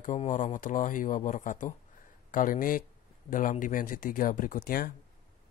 Assalamualaikum warahmatullahi wabarakatuh. Kali ini dalam dimensi 3 berikutnya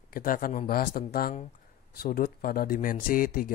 kita akan membahas tentang sudut pada dimensi 3.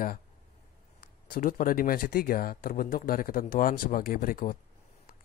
Sudut pada dimensi 3 terbentuk dari ketentuan sebagai berikut.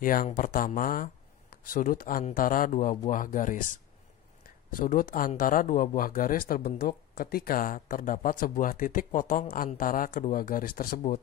Yang pertama, sudut antara dua buah garis. Sudut antara dua buah garis terbentuk ketika terdapat sebuah titik potong antara kedua garis tersebut.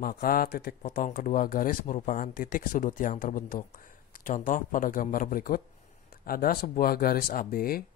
Maka titik potong kedua garis merupakan titik sudut yang terbentuk. Contoh pada gambar berikut, ada sebuah garis AB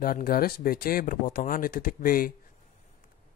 dan garis BC berpotongan di titik B.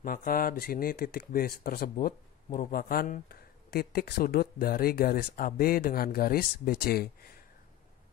Maka di sini titik B tersebut merupakan titik sudut dari garis AB dengan garis BC.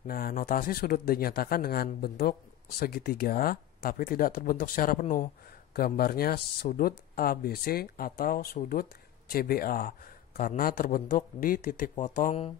Nah, notasi sudut dinyatakan dengan bentuk segitiga tapi tidak terbentuk secara penuh. Gambarnya sudut ABC atau sudut CBA karena terbentuk di titik potong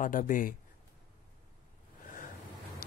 pada B.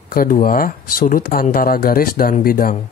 Kedua, sudut antara garis dan bidang.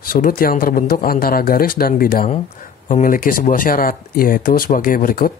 Sudut yang terbentuk antara garis dan bidang memiliki sebuah syarat, yaitu sebagai berikut.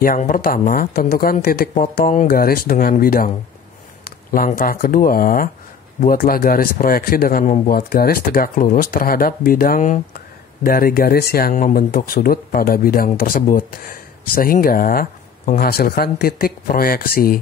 Yang pertama, tentukan titik potong garis dengan bidang. Langkah kedua, buatlah garis proyeksi dengan membuat garis tegak lurus terhadap bidang dari garis yang membentuk sudut pada bidang tersebut, sehingga menghasilkan titik proyeksi.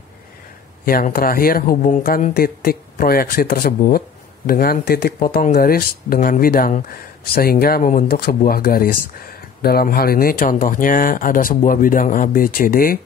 Yang terakhir, hubungkan titik proyeksi tersebut dengan titik potong garis dengan bidang, sehingga membentuk sebuah garis. Dalam hal ini contohnya ada sebuah bidang ABCD,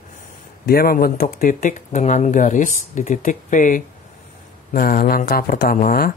dia membentuk titik dengan garis di titik P. Nah, langkah pertama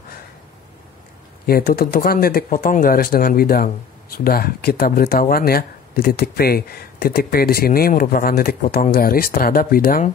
yaitu tentukan titik potong garis dengan bidang. Sudah kita beritahukan ya di titik P. Titik P di sini merupakan titik potong garis terhadap bidang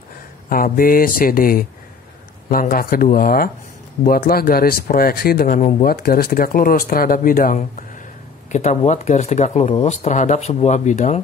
ABCD. Langkah kedua, buatlah garis proyeksi dengan membuat garis tegak lurus terhadap bidang. Kita buat garis tegak lurus terhadap sebuah bidang.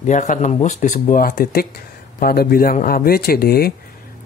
Dia akan nembus di sebuah titik pada bidang ABCD.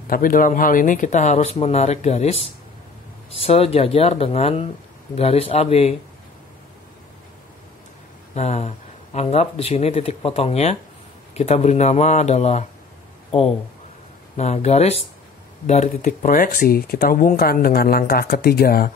Tapi dalam hal ini kita harus menarik garis sejajar dengan garis AB. Nah, anggap di sini titik potongnya kita beri nama adalah O. Nah, garis dari titik proyeksi kita hubungkan dengan langkah ketiga,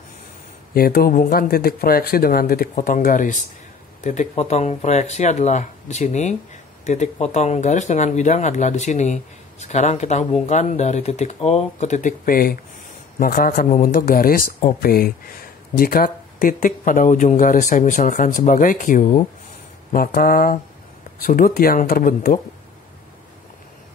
yaitu hubungkan titik proyeksi dengan titik potong garis. Titik potong proyeksi adalah di sini, titik potong garis dengan bidang adalah di sini. Sekarang kita hubungkan dari titik O ke titik P, maka akan membentuk garis OP. Jika titik pada ujung garis saya misalkan sebagai Q, maka sudut yang terbentuk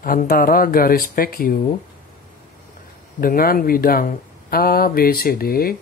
antara garis PQ dengan bidang ABCD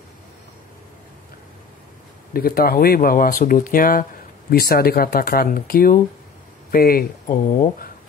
diketahui bahwa sudutnya bisa dikatakan QPO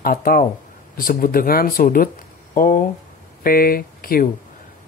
atau disebut dengan sudut OPQ.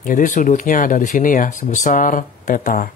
Jadi sudutnya ada di sini ya, sebesar theta.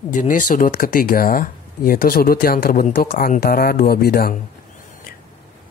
Jenis sudut ketiga yaitu sudut yang terbentuk antara dua bidang.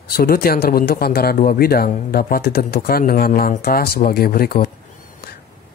Sudut yang terbentuk antara dua bidang dapat ditentukan dengan langkah sebagai berikut.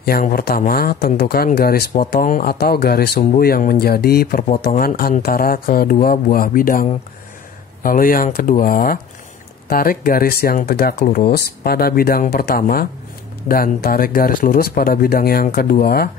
Yang pertama, tentukan garis potong atau garis sumbu yang menjadi perpotongan antara kedua buah bidang. Lalu yang kedua, tarik garis yang tegak lurus pada bidang pertama dan tarik garis lurus pada bidang yang kedua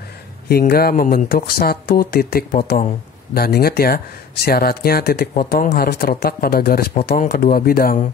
hingga membentuk satu titik potong. Dan ingat ya, syaratnya titik potong harus terletak pada garis potong kedua bidang.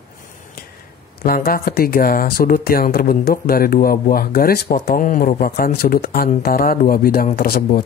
Langkah ketiga, sudut yang terbentuk dari dua buah garis potong merupakan sudut antara dua bidang tersebut.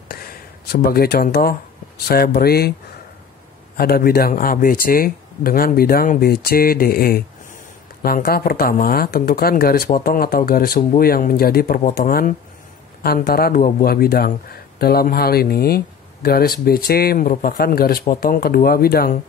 Sebagai contoh, saya beri ada bidang ABC dengan bidang BCDE. Langkah pertama, tentukan garis potong atau garis sumbu yang menjadi perpotongan antara dua buah bidang. Dalam hal ini, garis BC merupakan garis potong kedua bidang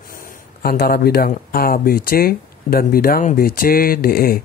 antara bidang ABC dan bidang BCDE,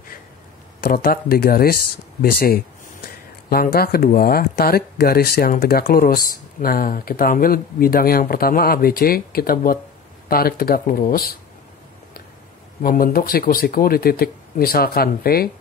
terletak di garis BC. Langkah kedua, tarik garis yang tegak lurus. Nah, kita ambil bidang yang pertama ABC, kita buat tarik tegak lurus, membentuk siku-siku di titik misalkan P.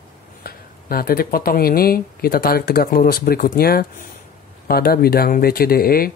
Nah, titik potong ini kita tarik tegak lurus berikutnya pada bidang BCDE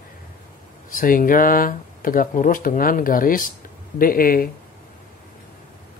sehingga tegak lurus dengan garis DE.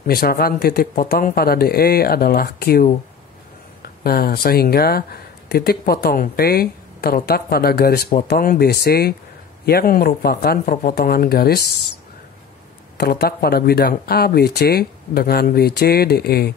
Misalkan titik potong pada DE adalah Q. Nah, sehingga titik potong P terletak pada garis potong BC yang merupakan perpotongan garis terletak pada bidang ABC dengan BC DE.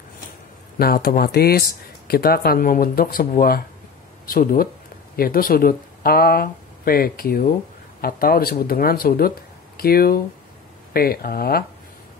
Nah, otomatis kita akan membentuk sebuah sudut, yaitu sudut APQ atau disebut dengan sudut QPA,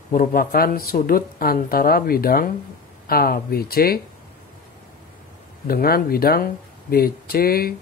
merupakan sudut antara bidang ABC dengan bidang BCDE.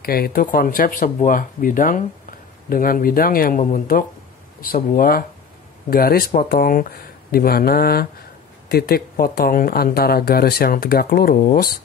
Oke, itu konsep sebuah bidang dengan bidang yang membentuk sebuah garis potong di mana titik potong antara garis yang tegak lurus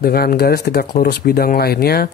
dengan garis tegak lurus bidang lainnya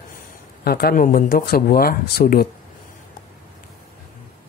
akan membentuk sebuah sudut.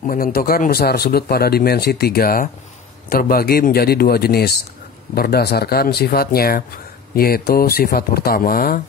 Menentukan besar sudut pada dimensi 3 terbagi menjadi dua jenis berdasarkan sifatnya, yaitu sifat pertama,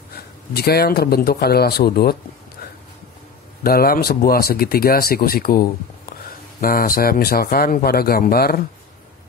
jika yang terbentuk adalah sudut dalam sebuah segitiga siku-siku. Nah, saya misalkan pada gambar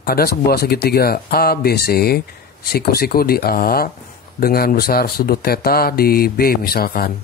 ada sebuah segitiga ABC, siku-siku di A dengan besar sudut theta di B misalkan.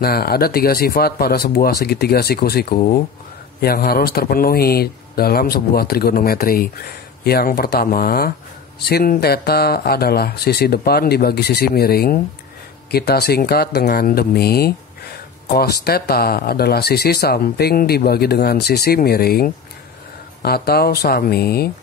Nah, ada 3 sifat pada sebuah segitiga siku-siku yang harus terpenuhi dalam sebuah trigonometri. Yang pertama, sin theta adalah sisi depan dibagi sisi miring, kita singkat dengan demi. Cos theta adalah sisi samping dibagi dengan sisi miring atau sami.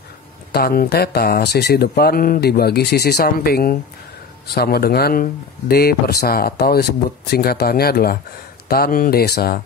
Tan theta sisi depan dibagi sisi samping, sama dengan D per sa atau disebut singkatannya adalah tan desa.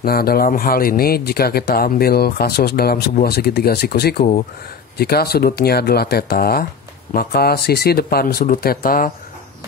Nah, dalam hal ini jika kita ambil kasus dalam sebuah segitiga siku-siku, jika sudutnya adalah theta, maka sisi depan sudut theta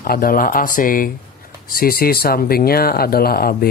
adalah AC, sisi sampingnya adalah AB,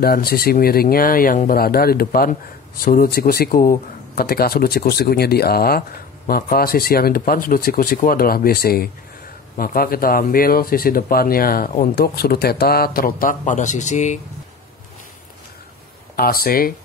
dan sisi miringnya yang berada di depan sudut siku-siku. Ketika sudut siku-sikunya di A, maka sisi yang di depan sudut siku-siku adalah BC. Maka kita ambil sisi depannya untuk sudut theta terletak pada sisi AC,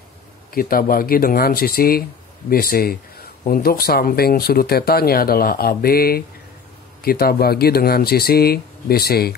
kita bagi dengan sisi BC. Untuk samping sudut tetanya adalah AB, kita bagi dengan sisi BC.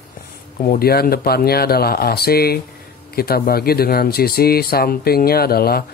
Kemudian depannya adalah AC, kita bagi dengan sisi sampingnya adalah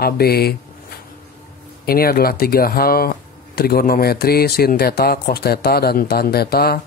AB. Ini adalah 3 hal trigonometri sin theta, cos theta, dan tan theta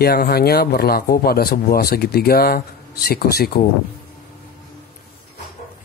yang hanya berlaku pada sebuah segitiga siku-siku.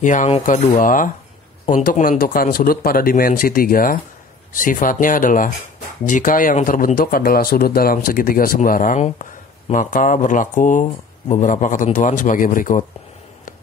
Yang kedua, untuk menentukan sudut pada dimensi 3, sifatnya adalah jika yang terbentuk adalah sudut dalam segitiga sembarang, maka berlaku beberapa ketentuan sebagai berikut.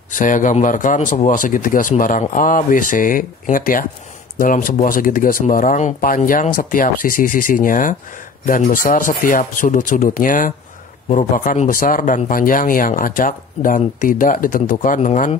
Saya gambarkan sebuah segitiga sembarang ABC. Ingat ya, dalam sebuah segitiga sembarang, panjang setiap sisi-sisinya dan besar setiap sudut-sudutnya merupakan besar dan panjang yang acak dan tidak ditentukan dengan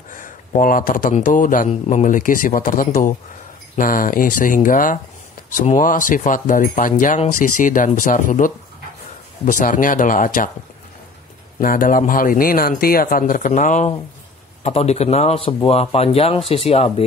pola tertentu dan memiliki sifat tertentu. Nah, ini sehingga semua sifat dari panjang, sisi, dan besar sudut besarnya adalah acak. Nah, dalam hal ini nanti akan terkenal atau dikenal sebuah panjang sisi AB,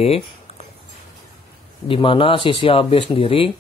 di mana sisi AB sendiri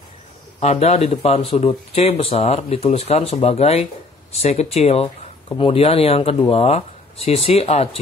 ada di depan sudut C besar dituliskan sebagai C kecil. Kemudian yang kedua, sisi AC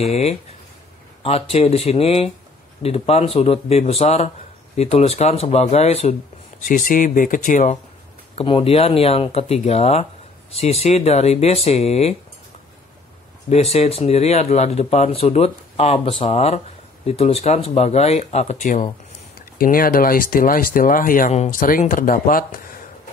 di sini di depan sudut B besar dituliskan sebagai sisi B kecil. Kemudian yang ketiga, sisi dari BC sendiri adalah di depan sudut A besar dituliskan sebagai A kecil. Ini adalah istilah-istilah yang sering terdapat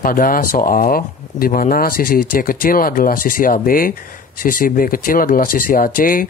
pada soal, di mana sisi C kecil adalah sisi AB, sisi B kecil adalah sisi AC,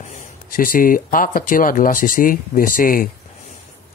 sisi A kecil adalah sisi BC.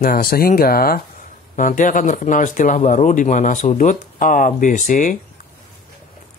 Nah, sehingga nanti akan terkenal istilah baru di mana sudut ABC,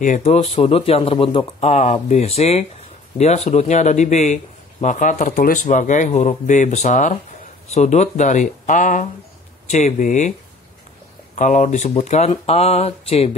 yaitu sudut yang terbentuk ABC, dia sudutnya ada di B, maka tertulis sebagai huruf B besar. Sudut dari ACB, kalau disebutkan ACB,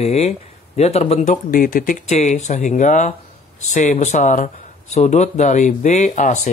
dia terbentuk di titik C sehingga C besar. Sudut dari BAC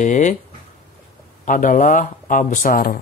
adalah A besar.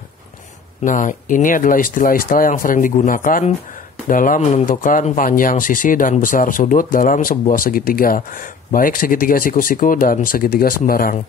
Nah, ini adalah istilah-istilah yang sering digunakan dalam menentukan panjang sisi dan besar sudut dalam sebuah segitiga, baik segitiga siku-siku dan segitiga sembarang.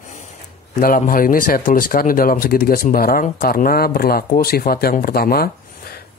Dalam hal ini saya tuliskan di dalam segitiga sembarang karena berlaku sifat yang pertama,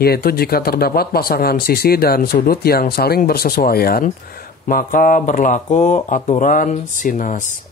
yaitu jika terdapat pasangan sisi dan sudut yang saling bersesuaian, maka berlaku aturan sinus.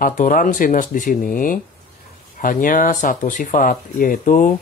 Aturan sinus di sini hanya satu sifat, yaitu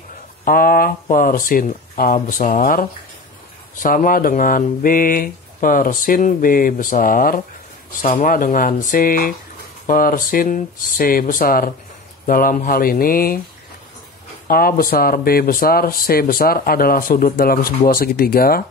A per sin A besar sama dengan B per sin B besar sama dengan C per sin C besar. Dalam hal ini A besar, B besar, C besar adalah sudut dalam sebuah segitiga.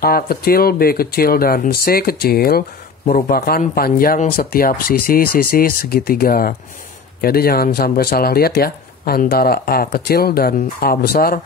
A kecil, B kecil, dan C kecil merupakan panjang setiap sisi-sisi segitiga. Jadi jangan sampai salah lihat ya, antara A kecil dan A besar.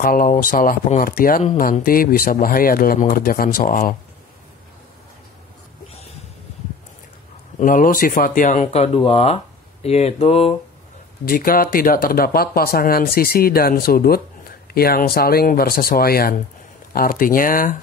Kalau salah pengertian nanti bisa bahaya dalam mengerjakan soal. Lalu sifat yang kedua, yaitu jika tidak terdapat pasangan sisi dan sudut yang saling bersesuaian. Artinya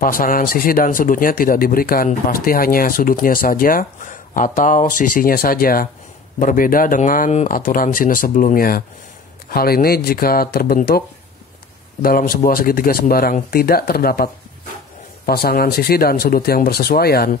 pasangan sisi dan sudutnya tidak diberikan, pasti hanya sudutnya saja atau sisinya saja, berbeda dengan aturan sinus sebelumnya. Hal ini jika terbentuk dalam sebuah segitiga sembarang tidak terdapat pasangan sisi dan sudut yang bersesuaian,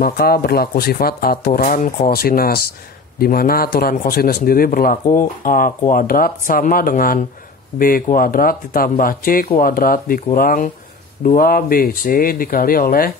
maka berlaku sifat aturan kosinus, di mana aturan kosinus sendiri berlaku A kuadrat sama dengan B kuadrat ditambah C kuadrat dikurang 2BC dikali oleh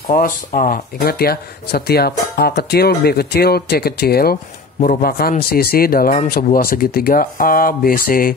cos A. Ingat ya, setiap A kecil, B kecil, C kecil merupakan sisi dalam sebuah segitiga ABC,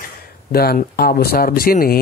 dan A besar di sini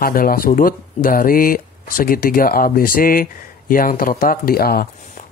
adalah sudut dari segitiga ABC yang terletak di A.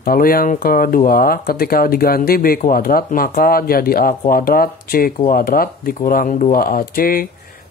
Lalu yang kedua, ketika diganti B kuadrat maka jadi A kuadrat C kuadrat dikurang 2AC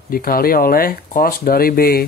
dikali oleh cos dari B.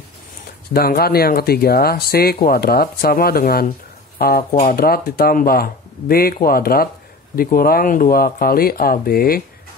Sedangkan yang ketiga, C kuadrat sama dengan A kuadrat ditambah B kuadrat dikurang 2 kali AB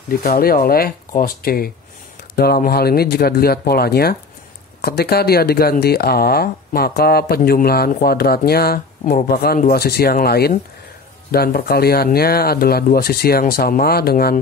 dikali oleh cos C. Dalam hal ini jika dilihat polanya, ketika dia diganti A, maka penjumlahan kuadratnya merupakan dua sisi yang lain, dan perkaliannya adalah dua sisi yang sama dengan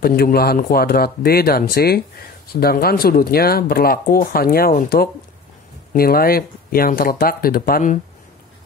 penjumlahan kuadrat B dan C, sedangkan sudutnya berlaku hanya untuk nilai yang terletak di depan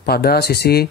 pada sisi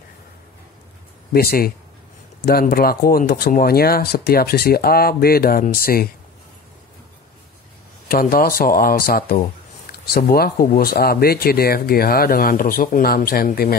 BC, dan berlaku untuk semuanya setiap sisi A, B, dan C. Contoh soal 1. Sebuah kubus ABCDFGH dengan rusuk 6 cm.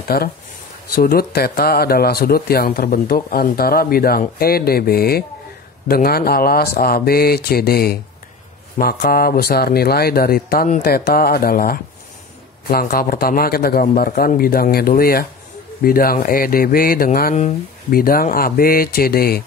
Sudut θ adalah sudut yang terbentuk antara bidang EDB dengan alas ABCD. Maka besar nilai dari tan θ adalah, langkah pertama kita gambarkan bidangnya dulu ya. Bidang EDB dengan bidang ABCD.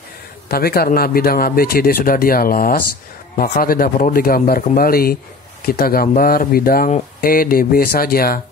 Tapi karena bidang ABCD sudah dialas, maka tidak perlu digambar kembali. Kita gambar bidang EDB saja.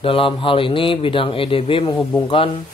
Dalam hal ini bidang EDB menghubungkan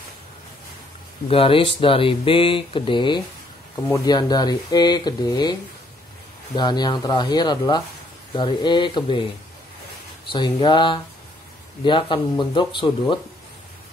garis dari B ke D, kemudian dari E ke D, dan yang terakhir adalah dari E ke B. Sehingga dia akan membentuk sudut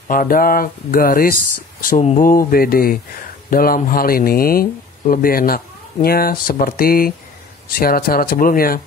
pada garis sumbu BD. Dalam hal ini lebih enaknya seperti syarat-syarat sebelumnya,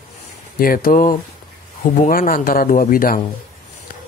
yaitu hubungan antara dua bidang.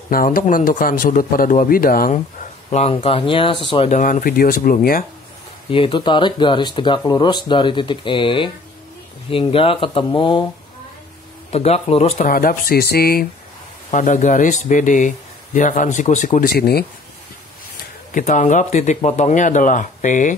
Nah, untuk menentukan sudut pada dua bidang, langkahnya sesuai dengan video sebelumnya, yaitu tarik garis tegak lurus dari titik E hingga ketemu tegak lurus terhadap sisi pada garis BD. Dia akan siku-siku di sini. Kita anggap titik potongnya adalah P,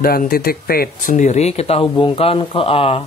dan titik P sendiri kita hubungkan ke A.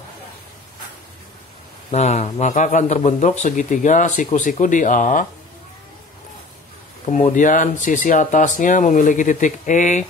Nah, maka akan terbentuk segitiga siku-siku di A. Kemudian sisi atasnya memiliki titik E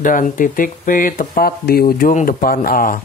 dan titik P tepat di ujung depan A.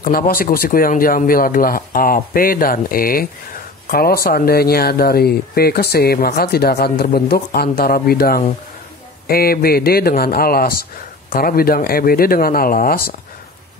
Kenapa siku-siku yang diambil adalah A, P, dan E? Kalau seandainya dari P ke C, maka tidak akan terbentuk antara bidang EBD dengan alas. Karena bidang EBD dengan alas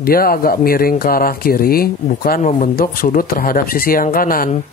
dia agak miring ke arah kiri, bukan membentuk sudut terhadap sisi yang kanan.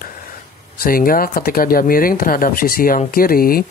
Sehingga ketika dia miring terhadap sisi yang kiri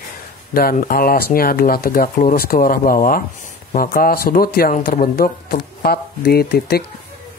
dan alasnya adalah tegak lurus ke arah bawah, maka sudut yang terbentuk tepat di titik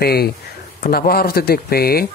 P. Kenapa harus titik P?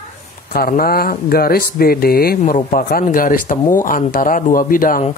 Karena garis BD merupakan garis temu antara dua bidang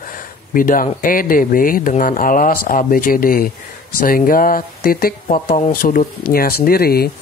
EDB dengan alas ABCD, sehingga titik potong sudutnya sendiri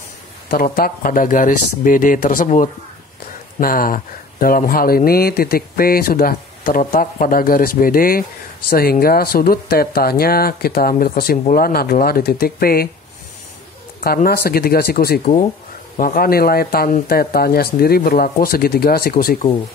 terletak pada garis BD tersebut. Nah, dalam hal ini titik P sudah terletak pada garis BD, sehingga sudut tetanya kita ambil kesimpulan adalah di titik P. Karena segitiga siku-siku, maka nilai tan tetanya sendiri berlaku segitiga siku-siku.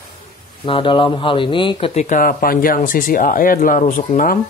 Nah, dalam hal ini ketika panjang sisi AE adalah rusuk 6,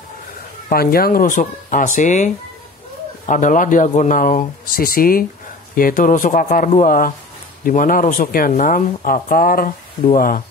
panjang rusuk AC adalah diagonal sisi, yaitu rusuk akar 2, di mana rusuknya 6, akar 2.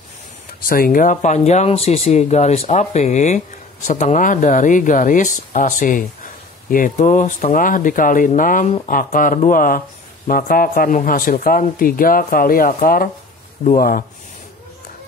Sehingga panjang sisi garis AP setengah dari garis AC, yaitu setengah dikali 6 akar 2, maka akan menghasilkan 3 kali akar 2.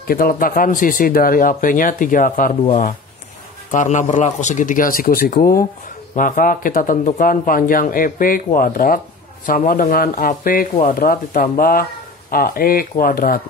Kita letakkan sisi dari AP-nya 3 akar 2. Karena berlaku segitiga siku-siku, maka kita tentukan panjang EP kuadrat sama dengan AP kuadrat ditambah AE kuadrat,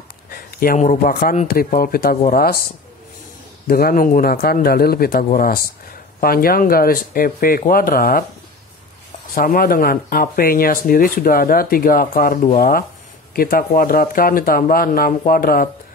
yang merupakan triple Pitagoras dengan menggunakan dalil Pitagoras. Panjang garis EP kuadrat sama dengan AP-nya sendiri sudah ada 3 akar 2, kita kuadratkan ditambah 6 kuadrat.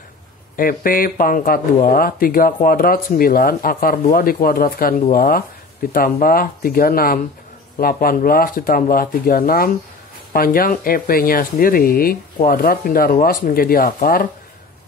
EP pangkat 2, 3 kuadrat 9, akar 2 dikuadratkan 2, ditambah 36, 18 ditambah 36, panjang EP-nya sendiri, kuadrat pindah ruas menjadi akar,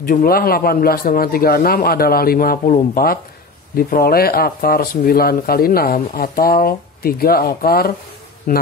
jumlah 18 dengan 36 adalah 54, diperoleh akar 9 kali 6 atau 3 akar 6.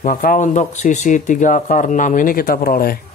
Maka untuk sisi 3 akar 6 ini kita peroleh.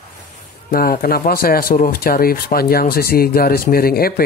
Nah, kenapa saya suruh cari sepanjang sisi garis miring EP?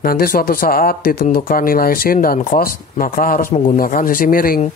Nanti suatu saat ditentukan nilai sin dan cos, maka harus menggunakan sisi miring.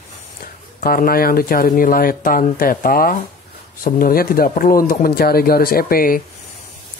Karena yang dicari nilai tan theta, sebenarnya tidak perlu untuk mencari garis EP.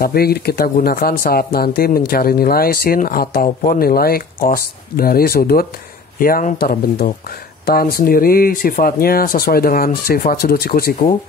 Tapi kita gunakan saat nanti mencari nilai sin ataupun nilai cos dari sudut yang terbentuk. Tan sendiri sifatnya sesuai dengan sifat sudut siku-siku.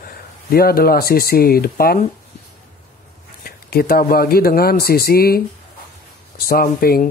Dia adalah sisi depan kita bagi dengan sisi samping.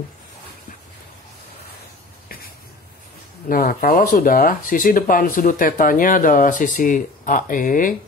Nah, kalau sudah sisi depan sudut tetanya adalah sisi AE,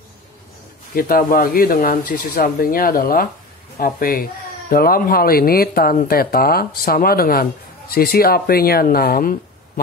kita bagi dengan sisi sampingnya adalah AP. Dalam hal ini tan theta sama dengan sisi AP-nya 6,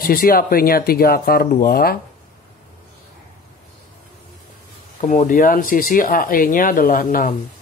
sisi AP-nya 3 akar 2, kemudian sisi AE-nya adalah 6.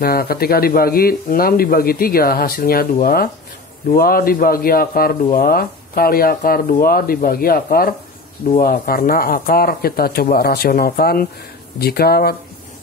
Nah, ketika dibagi 6 dibagi 3 hasilnya 2. 2 dibagi akar 2 kali akar 2 dibagi akar 2. Karena akar kita coba rasionalkan jika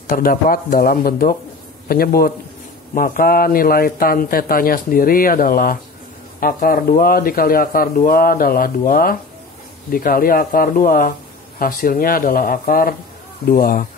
terdapat dalam bentuk penyebut. Maka nilai tan tetanya sendiri adalah akar 2 dikali akar 2 adalah 2 dikali akar 2. Hasilnya adalah akar 2.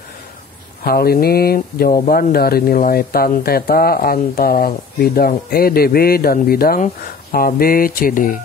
Hal ini jawaban dari nilai tan theta antara bidang EDB dan bidang ABCD.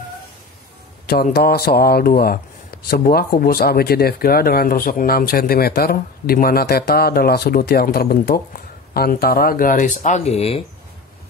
Contoh soal 2. Sebuah kubus ABCDFG dengan rusuk 6 cm, di mana theta adalah sudut yang terbentuk antara garis AG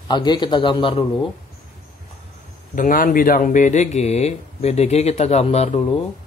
kita gambar dulu, dengan bidang BDG kita gambar dulu.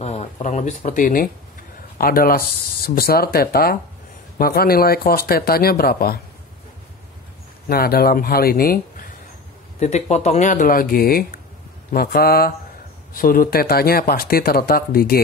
Nah, kurang lebih seperti ini. Adalah sebesar theta, maka nilai cos tetanya berapa? Nah, dalam hal ini titik potongnya adalah G, maka sudut tetanya pasti terletak di G.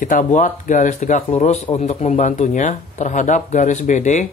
Kita buat garis tegak lurus untuk membantunya terhadap garis BD.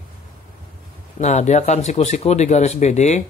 Nah, dia akan siku-siku di garis BD.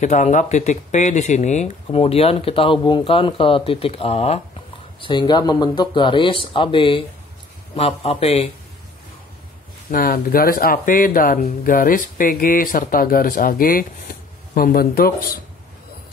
Kita anggap titik P di sini, kemudian kita hubungkan ke titik A sehingga membentuk garis AP. Nah, garis AP dan garis PG serta garis AG membentuk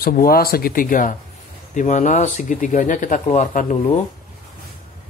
sebuah segitiga, di mana segitiganya kita keluarkan dulu.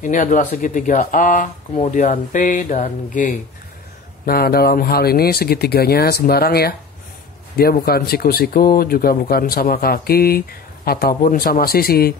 Ini adalah segitiga A, kemudian P dan G. Nah, dalam hal ini segitiganya sembarang ya. Dia bukan siku-siku, juga bukan sama kaki, ataupun sama sisi.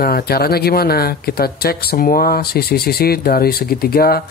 Nah, caranya gimana? Kita cek semua sisi-sisi dari segitiga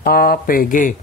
APG.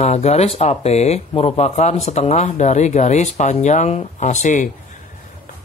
Nah, garis AP merupakan setengah dari garis panjang AC.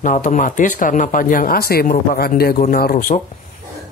Nah, otomatis karena panjang AC merupakan diagonal rusuk,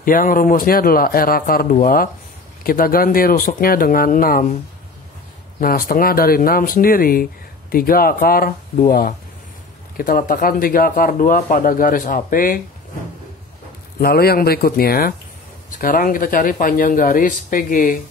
yang rumusnya adalah R akar 2, kita ganti rusuknya dengan 6. Nah, setengah dari 6 sendiri 3 akar 2. Kita letakkan 3 akar 2 pada garis AP. Lalu yang berikutnya, sekarang kita cari panjang garis PG.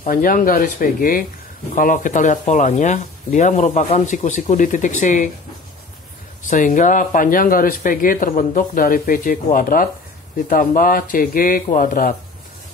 Panjang garis PG, kalau kita lihat polanya, dia merupakan siku-siku di titik C. Sehingga panjang garis PG terbentuk dari PC kuadrat ditambah CG kuadrat.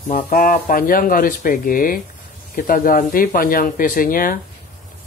Maka panjang garis PG kita ganti panjang PC-nya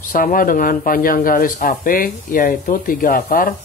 sama dengan panjang garis AP, yaitu 3 akar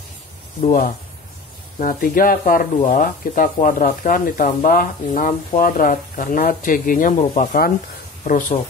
2. Nah, 3 akar 2 kita kuadratkan ditambah 6 kuadrat karena CG-nya merupakan rusuk.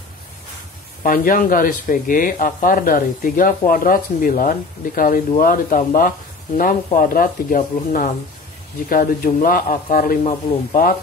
Panjang garis PG akar dari 3 kuadrat 9 dikali 2 ditambah 6 kuadrat 36. Jika dijumlah akar 54,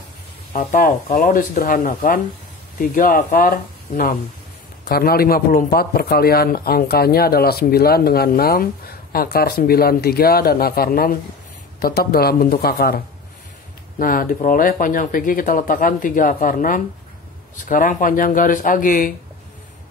atau kalau disederhanakan 3 akar 6. Karena 54 perkalian angkanya adalah 9 dengan 6, akar 93 dan akar 6 tetap dalam bentuk akar. Nah, diperoleh panjang PG kita letakkan 3 akar 6. Sekarang panjang garis AG.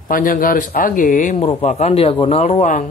Panjang garis AG merupakan diagonal ruang.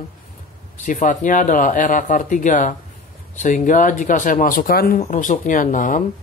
Sifatnya adalah R akar 3. Sehingga jika saya masukkan rusuknya 6,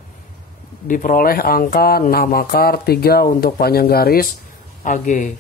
diperoleh angka 6 akar 3 untuk panjang garis AG.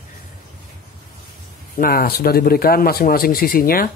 Nah, sudah diberikan masing-masing sisinya.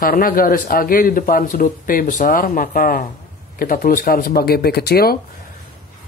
Karena garis AG di depan sudut P besar, maka kita tuliskan sebagai P kecil.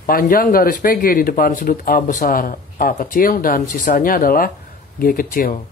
Panjang garis PG di depan sudut A besar, A kecil, dan sisanya adalah G kecil.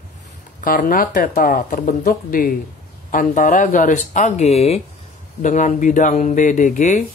Karena theta terbentuk di antara garis AG dengan bidang BDG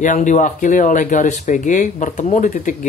yang diwakili oleh garis PG bertemu di titik G,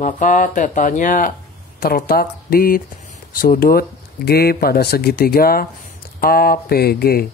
maka tetanya terletak di sudut G pada segitiga APG.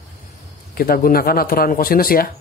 Kita gunakan aturan kosinus ya.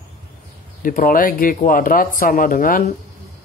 Diperoleh G kuadrat sama dengan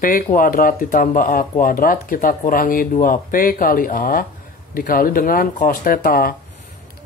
P kuadrat ditambah A kuadrat, kita kurangi 2P kali A dikali dengan cos theta.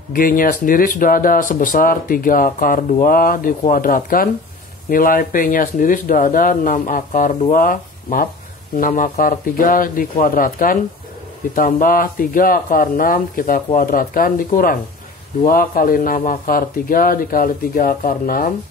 G-nya sendiri sudah ada sebesar 3 akar 2 dikuadratkan. Nilai P-nya sendiri sudah ada 6 akar 6 akar 3 dikuadratkan ditambah 3 akar 6 kita kuadratkan dikurang 2 kali 6 akar 3 dikali 3 akar 6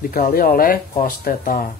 dikali oleh cos theta.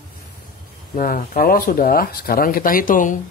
Nah, kalau sudah, sekarang kita hitung.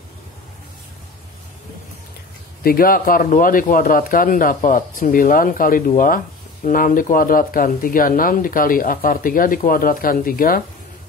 3 akar 2 dikuadratkan dapat 9 kali 2, 6 dikuadratkan 36 dikali akar 3 dikuadratkan 3,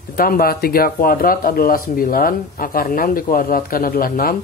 ditambah 3 kuadrat adalah 9, akar 6 dikuadratkan adalah 6,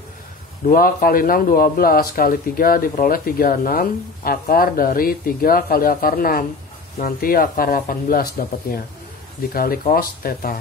2 kali 6 12 kali 3 diperoleh 36, akar dari 3 kali akar 6, nanti akar 18 dapatnya, dikali cos theta.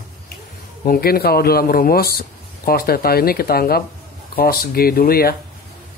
Mungkin kalau dalam rumus cos theta ini kita anggap cos G dulu ya,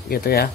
gitu ya.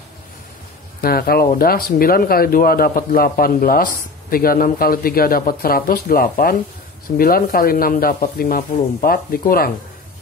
Nah, kalau udah 9 kali 2 dapat 18, 36 kali 3 dapat 108, 9 kali 6 dapat 54 dikurang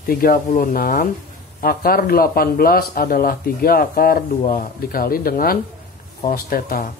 36, akar 18 adalah 3 akar 2 dikali dengan cos theta.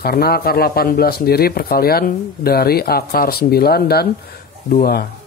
Karena akar 18 sendiri perkalian dari akar 9 dan 2.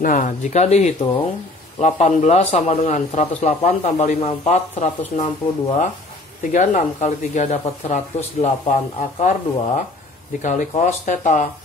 Nah, jika dihitung 18 sama dengan 108 tambah 54 162, 36 kali 3 dapat 108 akar 2 dikali cos theta,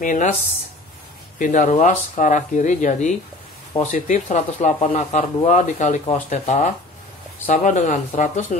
minus pindah ruas ke arah kiri jadi positif 108 akar 2 dikali cos theta sama dengan 162,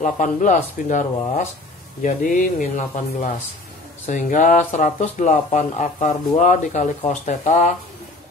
18 pindah ruas jadi min 18, sehingga 108 akar 2 dikali cos theta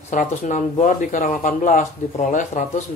162 dikurang 18 diperoleh 144.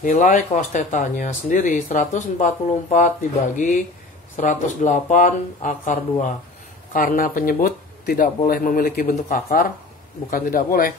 Nilai cos theta-nya sendiri 144 dibagi 108 akar 2. Karena penyebut tidak boleh memiliki bentuk akar, bukan tidak boleh,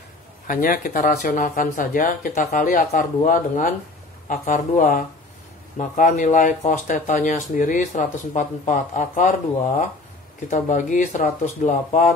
hanya kita rasionalkan saja, kita kali akar 2 dengan akar 2. Maka nilai cos tetanya sendiri 144. Akar 2 kita bagi 108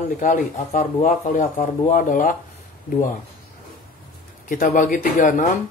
dikali akar 2 kali akar 2 adalah 2. Kita bagi 36,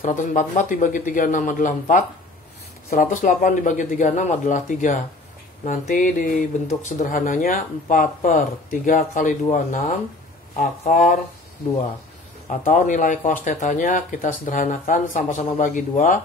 144 dibagi 36 adalah 4, 108 dibagi 36 adalah 3. Nanti dibentuk sederhananya 4 per 3 kali 2, 6 akar 2. Atau nilai cos tetanya kita sederhanakan sama-sama bagi 2,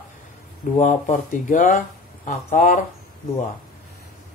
2 per 3 akar 2.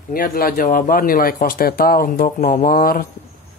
Ini adalah jawaban nilai cos theta untuk nomor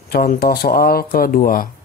contoh soal kedua.